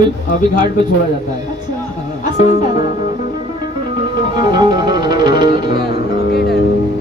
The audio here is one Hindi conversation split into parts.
अभी घाट पे छोड़ा जाता है। अच्छा आसान था।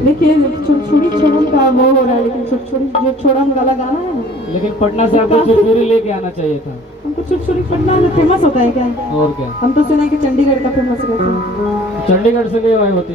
देखिए छुड़छुड़ी छोड़न का वो हो रहा है, लेकिन छुड़छुड़ी जो छोड़न वाला गाना है ना, लेकिन पटना से आपको छुरछुरी लेके आना चाहिए था। हमको छुड़छुड़ी पटना में फेमस होता है क्या? और क्या, हम तो सुना है कि चंडीगढ़ का फेमस रहता है। चंडीगढ़ से ले आए होती।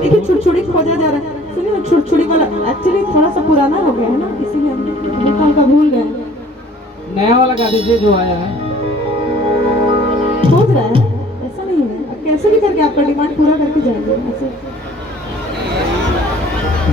देखिए छुड़छुड़ी खोजा जा रहा है, सुनिए छुड़छुड़ी वाला एक्चुअली थोड़ा सा पुराना हो गया है ना, इसीलिए हम का भूल गए। नया वाला गा दीजिए जो आया है। खोज रहा है, ऐसा नहीं है, अब कैसे भी करके आपका डिमांड पूरा करके जाएंगे ऐसे।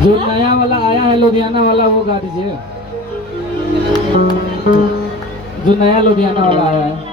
जो नया वाला आया है लुधियाना वाला वो गा दीजिए, जो नया लुधियाना वाला आया है।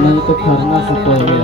नहीं तो खरना से पहले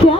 क्या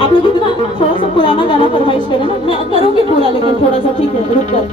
आप लोग इतना थोड़ा सा पुराना गाना फरमाइश करें ना, मैं करूँगी पूरा, लेकिन थोड़ा सा ठीक है रुक कर।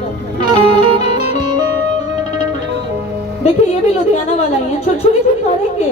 देखिए ये भी लुधियाना वाला ही है, छुड़छुड़ी भी करेंगे,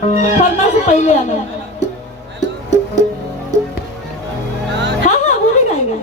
खरना से पहले आना। हाँ हाँ वो भी गाएंगे,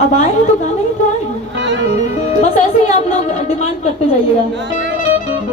अब आए हैं तो गाने ही तो आए हैं, बस ऐसे ही आप लोग डिमांड करते जाइएगा।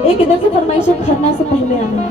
एक इधर से फरमाइश है खरना से पहले आना,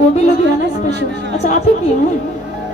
वो भी लुधियाना स्पेशल। अच्छा आप ही किए हैं,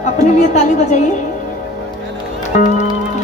अपने लिए ताली बजाइए।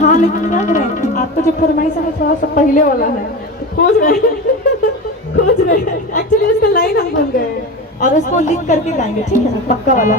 हाँ लेकिन क्या करें, आपका जो फरमाइश है थोड़ा सा पहले वाला है, तो खोज रहे एक्चुअली उसका लाइन हम भूल गए और उसको लिख करके गाएंगे, ठीक है ना, पक्का वाला।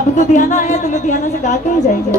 अब लुधियाना आया तो लुधियाना से गा के ही जाएंगे।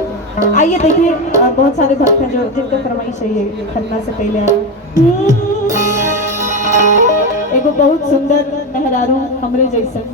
आइए देखिए बहुत सारे भक्त हैं जो जिनका फरमाइश है ये खरना से पहले आए। एक बहुत सुंदर मेहरारू हमरे जैसन।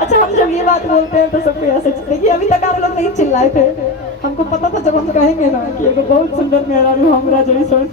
अच्छा हम जब ये बात बोलते हैं तो सबको ऐसे, देखिए अभी तक आप लोग नहीं चिल्लाए थे, हमको पता था जब हम कहेंगे ना कि एक बहुत सुंदर मेहरारू हमरा जैसन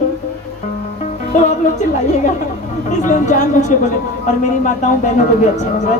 तो आप लोग चिल्लाइएगा, इसलिए हम जानबूझ के बोले। और मेरी माताओं बहनों को भी अच्छा लग रहा है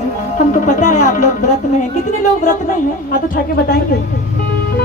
जी। हमको पता है आप लोग व्रत में हैं, कितने लोग व्रत में हैं हाथ उठा के बताएंगे?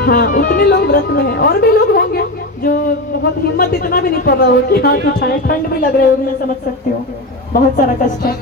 हाँ उतने लोग व्रत में हैं, और भी लोग होंगे जो बहुत हिम्मत इतना भी नहीं पड़ रहा हो कि हाथ उठाए, ठंड भी लग रही होगी, मैं समझ सकती हूँ, बहुत सारा कष्ट है,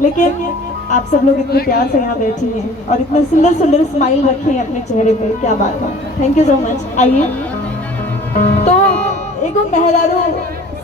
लेकिन आप सब लोग इतने प्यार से यहाँ बैठी हैं और इतने सुंदर सुंदर स्माइल रखी है अपने चेहरे पे, क्या बात है, थैंक यू सो मच। आइए तो एगो मेहरारू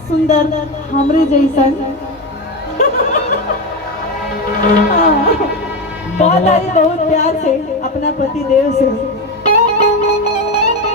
सुंदर हमरे जैसन बहुत आई बहुत प्यार से अपना पति देव से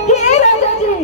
कि ए राजा जी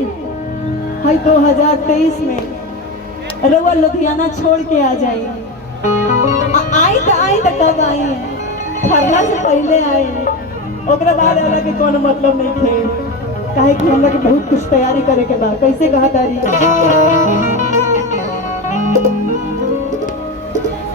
हाई 2023 में रउआ लुधियाना छोड़ के आ जाए। आई तो कब आई, खरना से पहले आई, ओकरा बाद वाला के कोनो मतलब नहीं थे, काहे कि हमरा के बहुत कुछ तैयारी करे के बाद। कैसे कहा तारी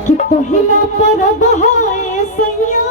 कि पहिला परब है सैया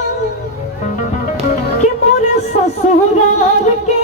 कि मोर ससुराल के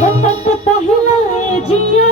परब पहिला जिया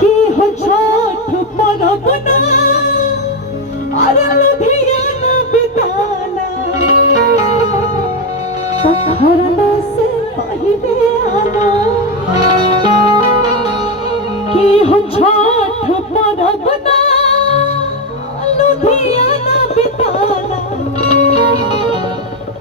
कि हो छठ परब ना और लुधियाना बिताना खरना से पहले आना, कि हो छठ परब ना लुधियाना बिताना।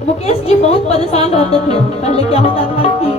मुकेश जी बहुत परेशान रहते थे पहले, क्या होता था कि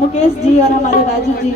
मुकेश जी और हमारे राजू जी,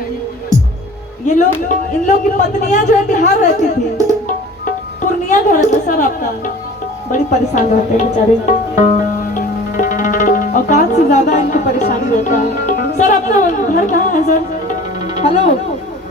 ये लोग इन लोग की पत्नियां जो है बिहार रहती थी, पूर्णिया घर है सर आपका, बड़ी परेशान रहते हैं बेचारे, औकात से ज्यादा इनको परेशानी रहता है। सर आपका घर कहाँ है सर? हेलो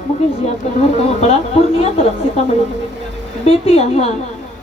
मुकेश जी आपका घर कहाँ पड़ा? पूर्णिया तरफ सीतामढ़ी बेतिया। हाँ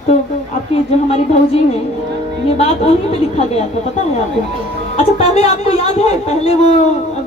तो आपकी जो हमारी भौजी है ये बात वहीं पे लिखा गया था, पता है आपको? अच्छा पहले आपको याद है, पहले वो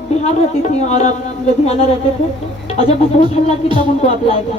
बिहार रहती थी और अब लुधियाना रहते थे, और जब वो बहुत हल्ला की तब उनको आप लाए थे,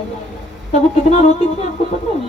तब वो कितना रोती थी आपको पता है?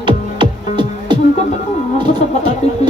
हमको पता है, आपको सब बताती थी।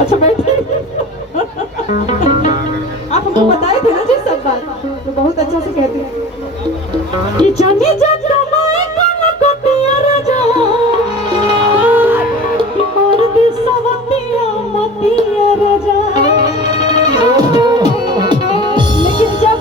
अच्छा बैठे। आप हमको बताए थे ना जी सब बात, तो बहुत अच्छा से कहते हैं कि जानी जग कमाए कन कटिया राजा कि मोर दिसवतिया मतिया राजा। लेकिन जब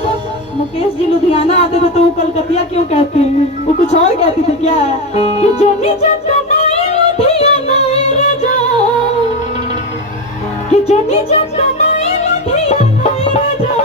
मुकेश जी लुधियाना आते थे तो वो कलकतिया क्यों कहती, वो कुछ और कहती थी क्या कि जानी जग कमाए लुधियाना राजा कि जानी जग कमाए लुधियाना राजा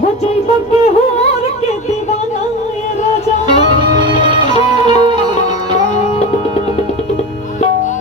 हो जाइबो के हो और के दीवाना राजा।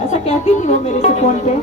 ऐसा कहती थी वो मेरे से फोन पे,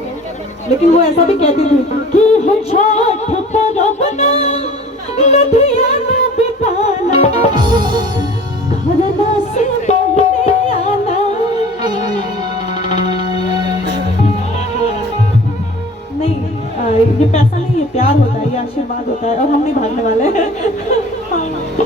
लेकिन वो ऐसा भी कहती थी कि हो छठ पर्व ना लुधियाना बिताना घरना से पहले आना। नहीं ये पैसा नहीं, ये प्यार होता है, ये आशीर्वाद होता है, और हम नहीं भागने वाले।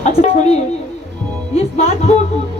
अच्छा छोड़िए इस बात को,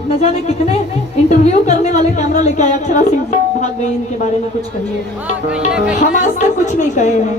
न जाने कितने इंटरव्यू करने वाले कैमरा लेके आए, अक्षरा सिंह भाग गई, इनके बारे में कुछ कहिए। हम आज तक कुछ नहीं कहे हैं,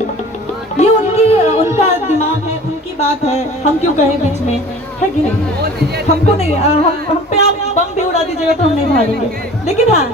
ये उनका दिमाग है, उनकी बात है, हम क्यों कहें बीच में, है कि नहीं? हमको नहीं, हम पे आप बम भी उड़ा दीजिएगा तो हम नहीं भागेंगे, लेकिन हाँ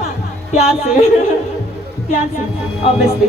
प्यार से प्यार से ऑब्वियसली।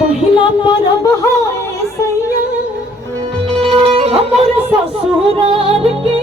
पहला पर्व है सैया हमर ससुराल के,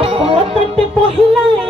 अपना पेट